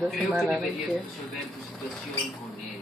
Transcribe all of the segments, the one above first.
2 Creo que semanas, ¿no? deberías resolver tu situación con él.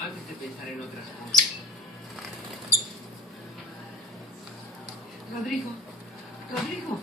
Antes de pensar en otras cosas. Rodrigo. Rodrigo.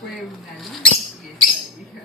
Fue una linda fiesta, hija.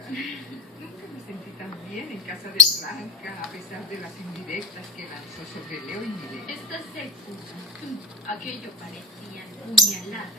Nunca me sentí tan bien en casa de Blanca, a pesar de las indirectas que lanzó sobre Leo y Mireia. ¿Estás segura? Aquello parecía puñaladas.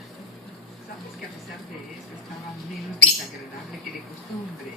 Sabes que a pesar de eso estaba menos desagradable que de costumbre.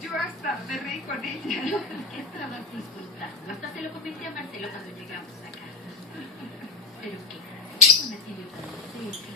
Yo hasta me reí con ella. ¿Qué estabas disfrutando? Hasta se lo comenté a Marcelo cuando llegamos a casa. Pero qué, una tibia tan seca.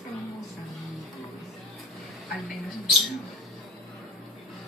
Somos amigos. Al menos por ahora.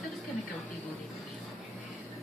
¿Sabes qué me cautivó de ti?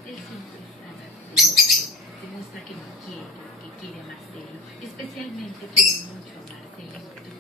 Él siempre es tan atento. Demuestra que me quiere, que quiere a Marcelo. Especialmente quiere mucho a Marcelito.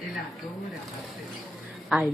Él adora a Marcelo. Ay,